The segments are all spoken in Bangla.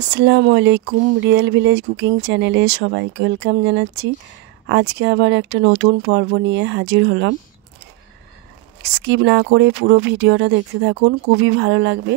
আসসালামু আলাইকুম। রিয়েল ভিলেজ কুকিং চ্যানেলে সবাইকে ওয়েলকাম জানাচ্ছি। আজকে আবার একটা নতুন পর্ব নিয়ে হাজির হলাম। স্কিপ না করে পুরো ভিডিওটা দেখতে থাকুন, খুবই ভালো লাগবে।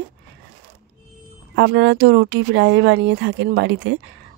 আপনারা তো রুটি প্রায় বানিয়ে থাকেন বাড়িতে,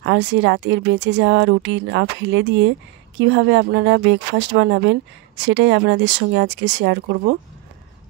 আর সেই রাতের বেঁচে যাওয়া রুটি না ফেলে দিয়ে কিভাবে আপনারা ব্রেকফাস্ট বানাবেন সেটাই আপনাদের সঙ্গে আজকে শেয়ার করব।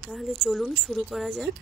তাহলে চলুন শুরু করা যাক।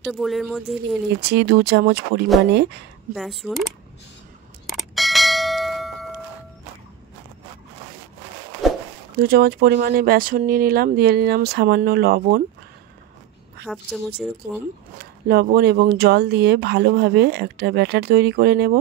একটা বোলের মধ্যে নিয়ে নিয়েছি 2 চামচ পরিমাণে বেসন, 2 চামচ পরিমাণে বেসন নিয়ে নিলাম। দিয়ে নিলাম সামান্য লবণ, হাফ চামচের কম লবণ এবং জল দিয়ে ভালোভাবে একটা ব্যাটার তৈরি করে নেব।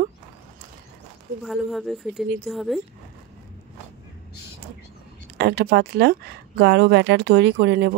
খুব ভালোভাবে ফেটে নিতে হবে। একটা পাতলা গাঢ় ব্যাটার তৈরি করে নেব।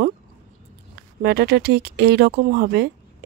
ব্যাটারটা ঠিক এই রকম হবে,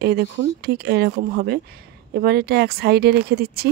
এই দেখুন ঠিক এই রকম হবে। এবার এটা এক সাইডে রেখে দিচ্ছি।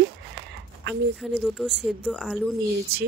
আমি এখানে দুটো সেদ্ধ আলু নিয়েছি।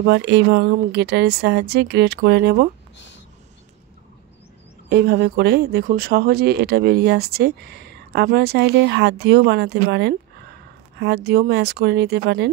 এবার এইভাবে গ্রেটারের সাহায্যে গ্রেট করে নেব। এইভাবে করে দেখুন সহজে এটা বেরিয়ে আসছে। আপনারা চাইলে হাত দিয়েও বানাতে পারেন, হাত দিয়েও ম্যাশ করে নিতে পারেন।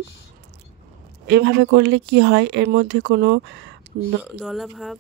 এইভাবে করলে কি হয়, এর মধ্যে কোনো দলা ভাব,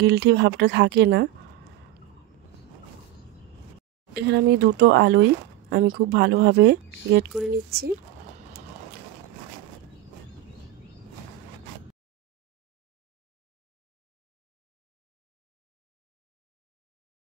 গিলটি ভাবটা থাকে না। এখানে আমি দুটো আলুই আমি খুব ভালোভাবে গ্রেট করে নিচ্ছি।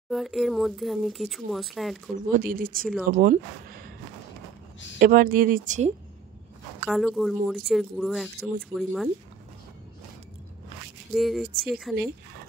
এবার এর মধ্যে আমি কিছু মশলা অ্যাড করব। দিয়ে দিচ্ছি লবণ, এবার দিয়ে দিচ্ছি কালো গোলমরিচের গুঁড়ো 1 চামচ পরিমাণ, দিয়ে দিচ্ছি এখানে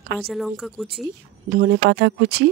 কাঁচা লঙ্কা কুচি, ধনে পাতা কুচি।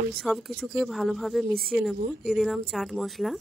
আমি সব কিছুকে ভালোভাবে মিশিয়ে নেব। দিয়ে দিলাম চাট মশলা।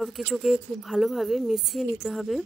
সব কিছুকে খুব ভালোভাবে মিশিয়ে নিতে হবে।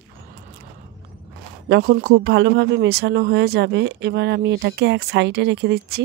যখন খুব ভালোভাবে মেশানো হয়ে যাবে, এবার আমি এটাকে এক সাইডে রেখে দিচ্ছি।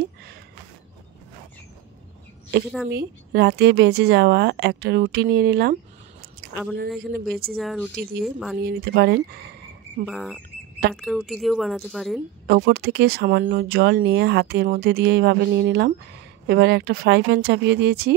এখানে আমি রাতে বেঁচে যাওয়া একটা রুটি নিয়ে নিলাম। আপনারা এখানে বেঁচে যাওয়া রুটি দিয়ে বানিয়ে নিতে পারেন বা টাটকা রুটি দিয়েও বানাতে পারেন। ওপর থেকে সামান্য জল নিয়ে হাতের মধ্যে দিয়ে এইভাবে নিয়ে নিলাম। এবারে একটা ফ্রাই প্যান চাপিয়ে দিয়েছি।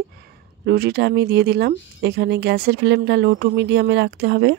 রুটিটা আমি দিয়ে দিলাম। এখানে গ্যাসের ফ্লেমটা লো টু মিডিয়ামে রাখতে হবে।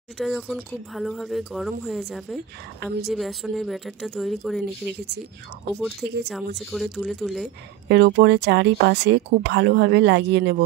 রুটিটা যখন খুব ভালোভাবে গরম হয়ে যাবে, আমি যে বেসনের ব্যাটারটা তৈরি করে রেখেছি, ওপর থেকে চামচে করে তুলে তুলে এর ওপরে চারিপাশে খুব ভালোভাবে লাগিয়ে নেব।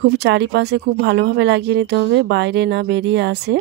খুব চারিপাশে খুব ভালোভাবে লাগিয়ে নিতে হবে, বাইরে না বেরিয়ে আসে।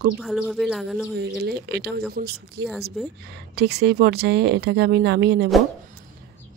খুব ভালোভাবে লাগানো হয়ে গেলে এটাও যখন শুকিয়ে আসবে, ঠিক সেই পর্যায়ে এটাকে আমি নামিয়ে নেব।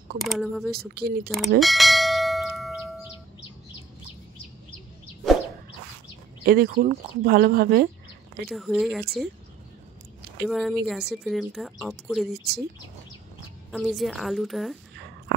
খুব ভালোভাবে শুকিয়ে নিতে হবে। এ দেখুন খুব ভালোভাবে এটা হয়ে গেছে। এবার আমি গ্যাসের ফ্লেমটা অফ করে দিচ্ছি। আমি যে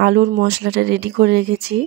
আলুর মশলাটা রেডি করে রেখেছি,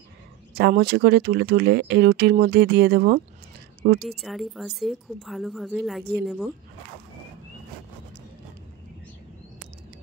চামচে করে তুলে তুলে এই রুটির মধ্যে দিয়ে দেব। রুটির চারিপাশে খুব ভালোভাবে লাগিয়ে নেব।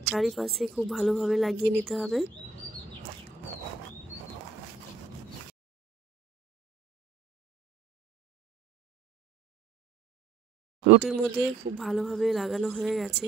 চারিপাশে খুব ভালোভাবে লাগিয়ে নিতে হবে। রুটির মধ্যে খুব ভালোভাবে লাগানো হয়ে গেছে।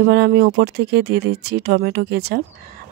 এবার আমি ওপর থেকে দিয়ে দিচ্ছি টমেটো কেচাপ।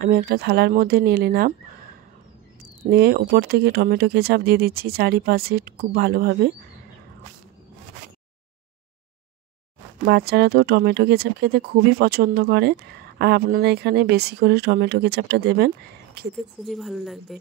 আমি একটা থালার মধ্যে নিয়ে নিলাম, নিয়ে ওপর থেকে টমেটো কেচাপ দিয়ে দিচ্ছি চারিপাশে খুব ভালোভাবে। বাচ্চারা তো টমেটো কেচাপ খেতে খুবই পছন্দ করে, আর আপনারা এখানে বেশি করে টমেটো কেচাপটা দেবেন, খেতে খুবই ভালো লাগবে।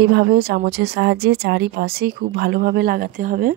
এইভাবে চামচের সাহায্যে চারিপাশেই খুব ভালোভাবে লাগাতে হবে।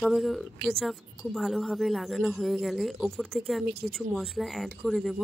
টমেটো কেচাপ খুব ভালোভাবে লাগানো হয়ে গেলে ওপর থেকে আমি কিছু মশলা অ্যাড করে দেব।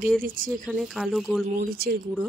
দিয়ে দিচ্ছি এখানে কালো গোলমরিচের গুঁড়ো,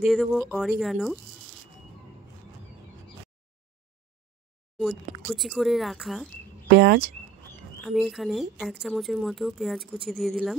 দিয়ে দেবো অরিগানো, কুচি করে রাখা পেঁয়াজ। আমি এখানে 1 চামচের মতো পেঁয়াজ কুচি দিয়ে দিলাম।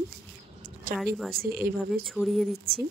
চারিপাশে এইভাবে ছড়িয়ে দিচ্ছি।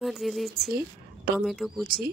এবার দিয়ে দিচ্ছি টমেটো কুচি,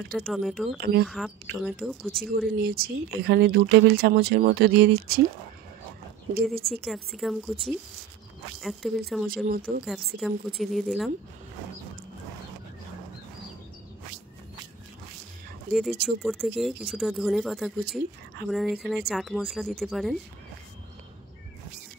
একটা টমেটো, আমি হাফ টমেটো কুচি করে নিয়েছি, এখানে 2 টেবিল চামচের মতো দিয়ে দিচ্ছি ক্যাপসিকাম কুচি, 1 টেবিল চামচের মতো ক্যাপসিকাম কুচি দিয়ে দিলাম। দিয়ে দিচ্ছি উপর থেকে কিছুটা ধনে পাতা কুচি, আপনারা এখানে চাট মশলা দিতে পারেন।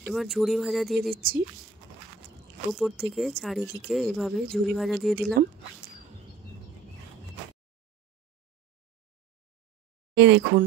এবার ঝুরি ভাজা দিয়ে দিচ্ছি উপর থেকে, চারিদিকে এভাবে ঝুরি ভাজা দিয়ে দিলাম। এই দেখুন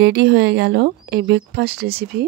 রেডি হয়ে গেল এই ব্রেকফাস্ট রেসিপি।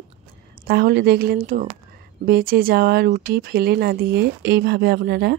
তাহলে দেখলেন তো, বেঁচে যাওয়া রুটি ফেলে না দিয়ে এইভাবে আপনারা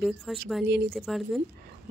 ব্রেকফাস্ট বানিয়ে নিতে পারবেন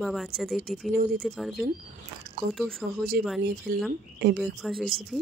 বা বাচ্চাদের টিফিনেও দিতে পারবেন। কত সহজে বানিয়ে ফেললাম এই ব্রেকফাস্ট রেসিপি।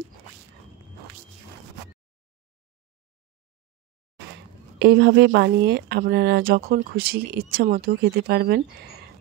এইভাবে বানিয়ে আপনারা যখন খুশি ইচ্ছা মতো খেতে পারবেন।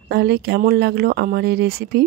তাহলে কেমন লাগলো আমার এই রেসিপি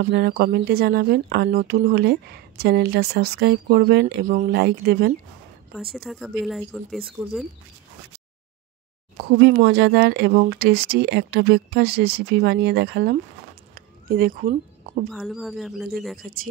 আপনারা কমেন্টে জানাবেন, আর নতুন হলে চ্যানেলটা সাবস্ক্রাইব করবেন এবং লাইক দেবেন, পাশে থাকা বেল আইকন প্রেস করবেন। খুবই মজাদার এবং টেস্টি একটা ব্রেকফাস্ট রেসিপি বানিয়ে দেখালাম। এই দেখুন খুব ভালোভাবে আপনাদের দেখাচ্ছি,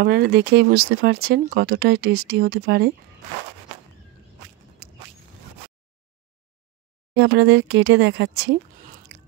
আপনারা দেখেই বুঝতে পারছেন কতটাই টেস্টি হতে পারে। আপনাদের কেটে দেখাচ্ছি,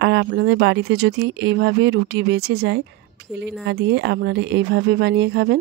আর আপনাদের বাড়িতে যদি এইভাবে রুটি বেঁচে যায় ফেলে না দিয়ে আপনারা এইভাবে বানিয়ে খাবেন,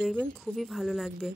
দেখবেন খুবই ভালো লাগবে।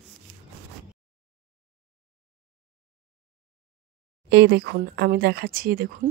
এই দেখুন আমি দেখাচ্ছি, দেখুন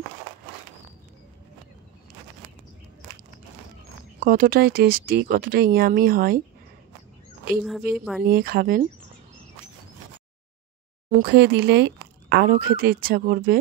কতটাই টেস্টি, কতটাই ইয়ামি হয়। এইভাবে বানিয়ে খাবেন, মুখে দিলেই আরও খেতে ইচ্ছা করবে।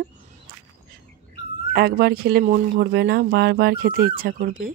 একবার খেলে মন ভরবে না, বারবার খেতে ইচ্ছা করবে।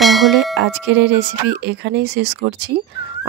তাহলে আজকের এই রেসিপি এখানেই শেষ করছি।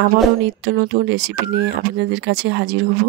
আবারও নিত্য নতুন রেসিপি নিয়ে আপনাদের কাছে হাজির হব।